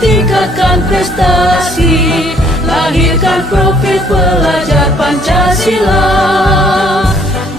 tingkatkan prestasi, lahirkan profil pelajar Pancasila.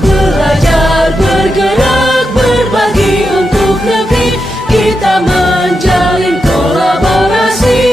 Belajar, bergerak, berbagi untuk negeri, kita menjalin kolaborasi.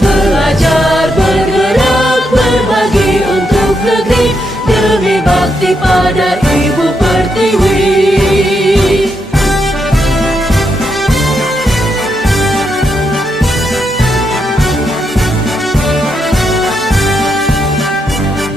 Belajar, bergerak, berbagi untuk negeri, demi bakti pada Ibu Pertiwi.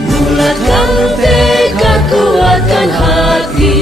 Bulatkan tekad, kuatkan hati,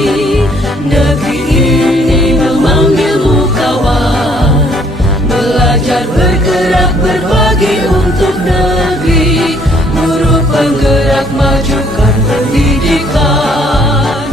negeri ini memanggilmu kawan. Belajar, bergerak, berbagi untuk negeri, guru penggerak majukan pendidikan.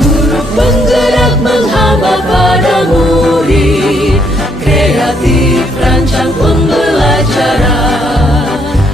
Guru penggerak menghamba pada murid, kreatif rancang pembelajaran,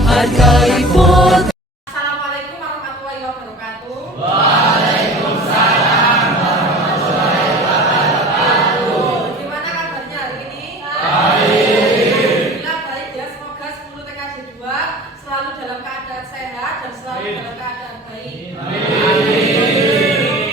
hargai potensi. Assalamualaikum warahmatullahi wabarakatuh. Waalaikumsalam warahmatullahi wabarakatuh. Gimana kabarnya hari ini? Baik. Alhamdulillah baik ya. Semoga 10 TKJ 2 selalu dalam keadaan sehat dan selalu dalam keadaan baik.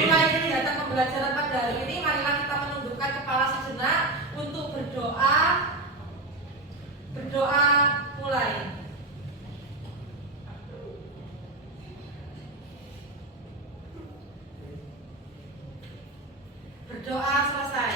Mulai kegiatan pembelajaran pada hari ini, marilah kita menundukkan kepala sejenak untuk berdoa. Berdoa mulai. Berdoa selesai.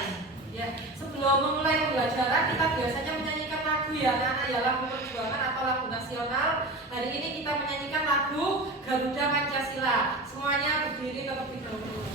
Ya, sebelum memulai pembelajaran kita biasanya menyanyikan lagu ya, anak-anak ya, lagu perjuangan atau lagu nasional. Hari ini kita menyanyikan lagu Garuda Pancasila. Semuanya berdiri terlebih dahulu.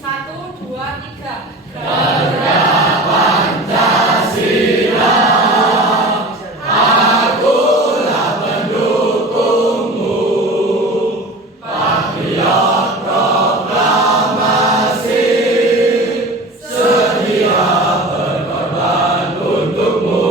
1, 2, 3. Garuda Pancasila, akulah pendukungmu. Patriot proklamasi, sedia berkorban untukmu.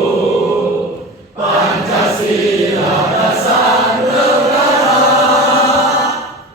Pancasila dasar negara,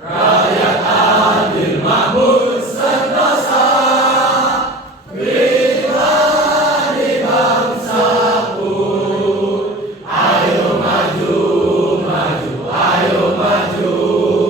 rakyat adil makmur sentosa. Kita di bangsaku, ayo maju, maju, ayo maju,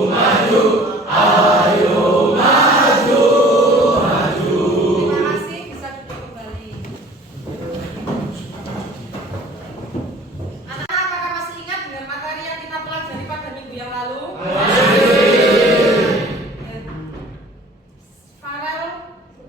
maju, ayo maju, maju. Terima kasih, bisa duduk kembali. Anak-anak, apakah masih ingat dengan materi yang kita pelajari pada minggu yang lalu?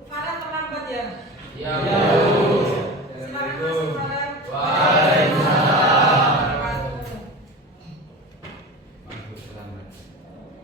Farel terlambat ya? Ya, Silakan masuk Farel.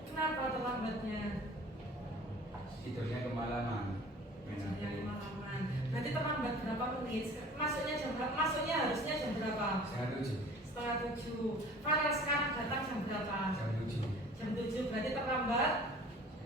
Kenapa terlambatnya? Tidurnya kemalaman. Jamnya kemalaman. Berarti terlambat berapa menit? Masuknya jam berapa? Masuknya harusnya jam berapa? Setengah 7. Farel sekarang datang jam berapa? Jam 7. Berarti terlambat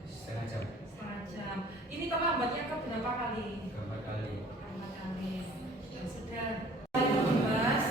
Setengah jam. setengah jam. Ini terlambatnya ke berapa kali? Berapa kali? Pertama kali. Ya sudah. Saya Dimas.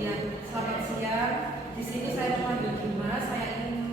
Ya, selamat siang. Di sini saya memanggil Dimas. Saya ingin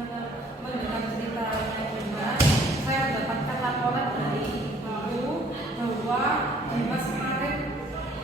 mendengar ceritanya Dimas. Saya mendapatkan laporan dari Ibu bahwa Dimas kemarin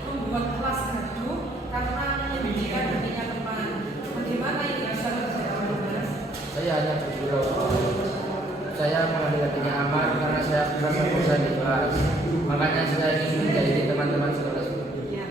membuat kelas gaduh karena menyembunyikan hatinya teman. Bagaimana ini bisa terjadi, Dimas? Saya hanya bergurau. Saya mengambil hatinya aman karena saya merasa bosan di kelas. Makanya saya ingin menjadi teman-teman sekelas. Ya,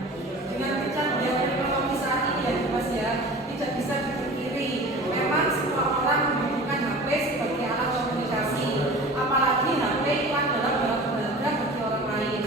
dengan kecanggihan teknologi saat ini ya Dimas ya, tidak bisa dipungkiri memang semua orang membutuhkan HP sebagai alat komunikasi, apalagi HP itu adalah barang berharga bagi orang lain.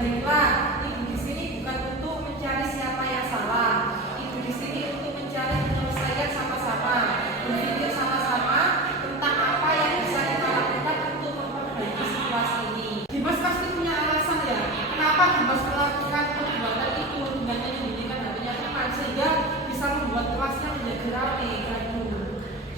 Baiklah, ibu di sini bukan untuk mencari siapa yang salah, ibu di sini untuk mencari penyelesaian sama-sama, berpikir sama-sama tentang apa yang bisa kita lakukan untuk memperbaiki situasi ini. Dimas pasti punya alasan ya, kenapa Dimas melakukan perbuatan itu dengan menyembunyikan hatinya teman sehingga bisa membuat kelasnya menjadi ramai.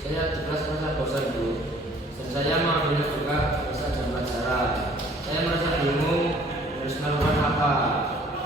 Saya di kelas merasa bosan, Bu. Dan saya mengambil juga masa jam pelajaran. Saya merasa bingung harus melakukan apa.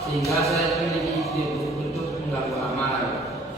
Sehingga saya memiliki ide untuk mengganggu Amal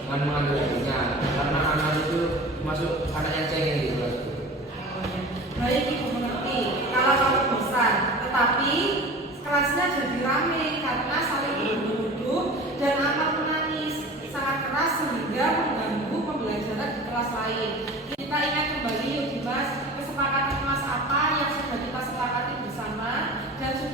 dengan mengambil hatinya. Karena Amal itu masuk anak yang cengeng di kelas. Baik, ibu mengerti kalau kamu bosan, tetapi kelasnya jadi ramai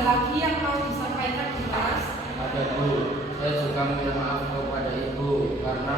lagi yang mau disampaikan Dimas? Ada Bu, saya juga meminta maaf kepada Ibu karena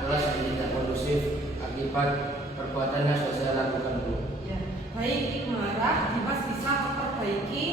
kelas ini tidak kondusif akibat perbuatan yang sudah saya lakukan Bu. Ya. Baik, Ibu harap Dimas bisa memperbaiki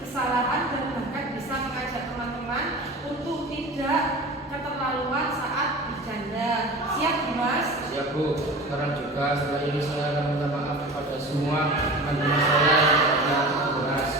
kesalahan dan bahkan bisa mengajak teman-teman untuk tidak keterlaluan saat bercanda. Siap Dimas? Siap Bu, sekarang juga setelah ini saya akan minta maaf kepada semua teman-teman saya yang tidak beras.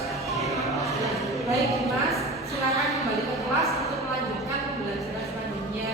Baik Dimas, silakan kembali ke kelas untuk melanjutkan pembelajaran selanjutnya.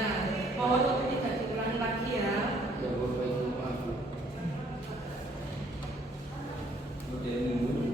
Mohon untuk tidak diulangi lagi ya. Ya Bu, baik Bu, maaf Bu.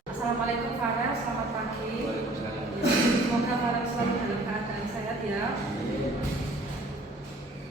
Assalamualaikum Farel, selamat pagi. Waalaikumsalam. Ya, semoga Farel selalu dalam keadaan sehat ya.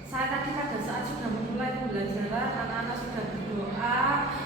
Saya tadi pada saat sudah memulai pembelajaran, anak-anak sudah berdoa,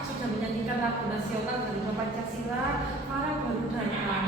sudah menyanyikan lagu nasional dari Pancasila. Farel baru datang.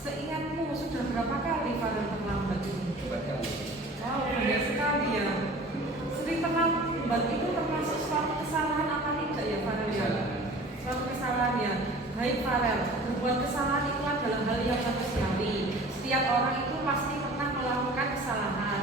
Seingatmu sudah berapa kali Farel terlambat ini? 4 kali. Wow, banyak sekali ya. Sering terlambat itu termasuk suatu kesalahan apa tidak ya Farel ya? Kesalahan. Suatu kesalahan ya. Baik Farel, berbuat kesalahan itu adalah hal yang manusiawi. Setiap orang itu pasti pernah melakukan kesalahan.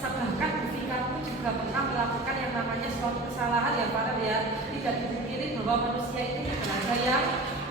Bahkan berpikirmu juga pernah melakukan yang namanya suatu kesalahan ya Farel ya. Tidak dipungkiri bahwa manusia itu tidak ada yang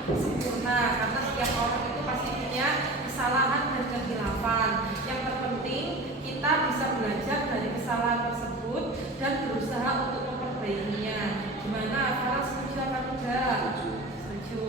sempurna, karena setiap orang itu pasti punya kesalahan dan kehilafan. Yang terpenting kita bisa belajar dari kesalahan tersebut dan berusaha untuk memperbaikinya. Gimana Farel, setuju apa tidak? Setuju.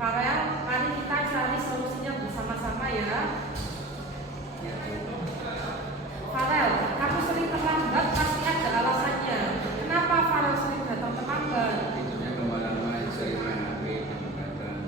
Farel, mari kita cari solusinya bersama-sama ya. Farel, kamu sering terlambat pasti ada alasannya. Kenapa Farel sering datang terlambat? Tidurnya kemalaman, sering main HP, kadang-kadang.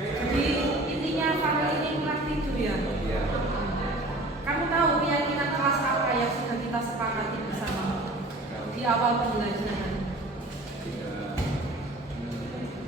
Jadi intinya Farel ini kurang tidur ya. Iya. Kamu tahu keyakinan kelas apa yang sudah kita sepakati bersama di awal pembelajaran?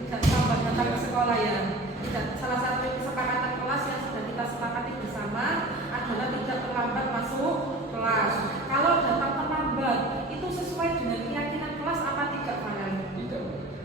Tidak sampai datang ke sekolah ya. Tidak, salah satu kesepakatan kelas yang sudah kita sepakati bersama adalah tidak terlambat masuk kelas. Kalau datang terlambat itu sesuai dengan keyakinan kelas apa tidak Farel? Tidak.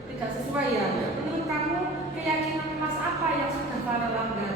Tidak sesuai ya. Ya. Menurut kamu keyakinan kelas apa yang sudah Farel langgar?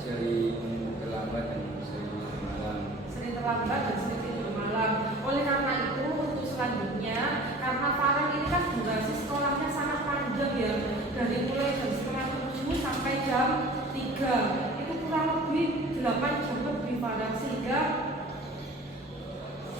Sering terlambat dan sering malam. Sering terlambat dan sering tidur malam. Oleh karena itu untuk selanjutnya, karena Farel ini kan durasi sekolahnya sangat panjang ya, dari mulai jam 6:30 sampai jam 3, itu kurang lebih 8 jam lebih Farel, sehingga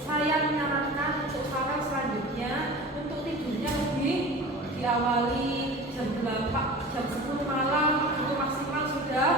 saya menyarankan untuk Farel selanjutnya untuk tidurnya lebih diawali jam 8, jam 10 malam itu maksimal sudah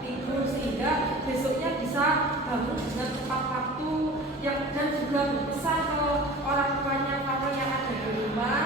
tidur, sehingga besoknya bisa bangun dengan tepat waktu dan juga berpesan ke orang tuanya Farel yang ada di rumah,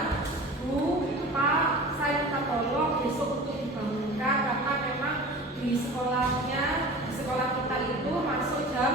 Bu, Pak, saya minta tolong besok untuk dibangunkan karena memang di sekolah kita itu masuk jam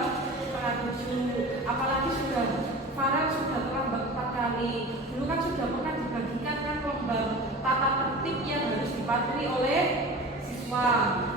6:30, apalagi Farel sudah terlambat 4 kali. Dulu kan sudah pernah dibagikan kan lembar tata tertib yang harus dipatuhi oleh siswa.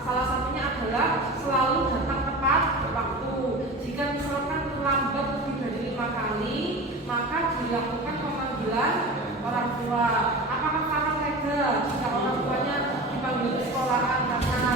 Salah satunya adalah selalu datang tepat waktu. Jika misalkan terlambat lebih dari 5 kali, maka dilakukan pemanggilan orang tua. Apakah Farel tega jika orang tuanya dipanggil ke sekolahan karena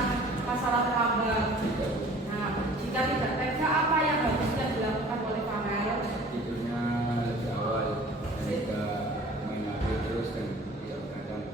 masalah terlambat? Nah, jika tidak tega, apa yang harusnya dilakukan oleh Farel? Tidurnya lebih awal dan juga main HP terus dan tidak kadang.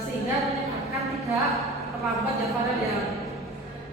Sehingga menyebabkan tidak terlambat ya Farel ya.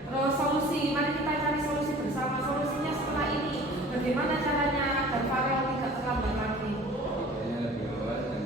Terus solusi, mari kita cari solusi bersama. Solusinya setelah ini, bagaimana caranya agar Farel tidak terlambat lagi? Tidurnya lebih awal dan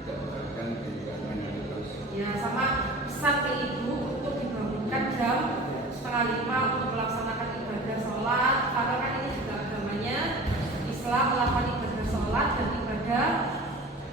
tidak begadang dan juga main HP terus. Ya, sama pesan ke ibu untuk dibangunkan jam 4:30 untuk melaksanakan ibadah sholat. Karena kan ini juga agamanya Islam, melakukan ibadah sholat dan ibadah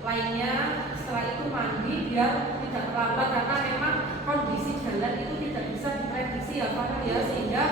lainnya. Setelah itu mandi biar tidak terlambat, karena memang kondisi jalan itu tidak bisa diprediksi ya Farel ya, sehingga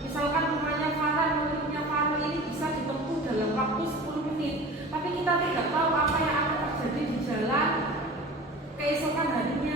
misalkan rumahnya Farel, menurutnya Farel ini bisa ditempuh dalam waktu 10 menit, tapi kita tidak tahu apa yang akan terjadi di jalan keesokan harinya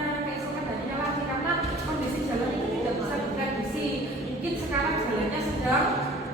lagi, karena kondisi jalan itu tidak bisa diprediksi. Mungkin sekarang jalannya sedang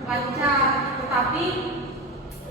lancar, tetapi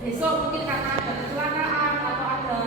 besok mungkin karena ada kecelakaan atau ada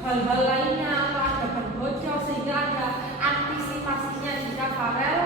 hal-hal lainnya atau ada ban bocor, sehingga ada antisipasinya jika Farel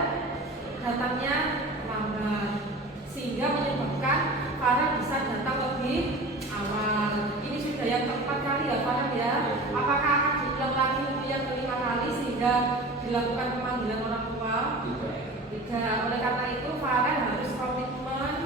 panggilan orang tua? Tidak. Tidak. Oleh karena itu Farel harus komitmen,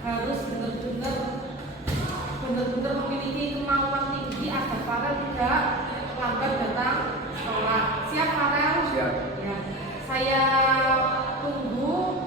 harus benar-benar memiliki kemauan tinggi agar Farel tidak lambat datang sekolah. Siap Farel? Siap. Ya. Saya tunggu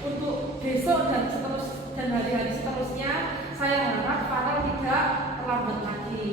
untuk besok dan hari-hari seterusnya. Saya harap Farel tidak terlambat lagi.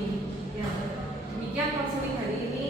Ya. Demikian konseling hari ini.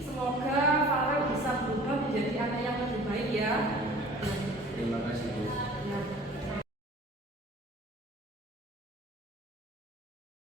Semoga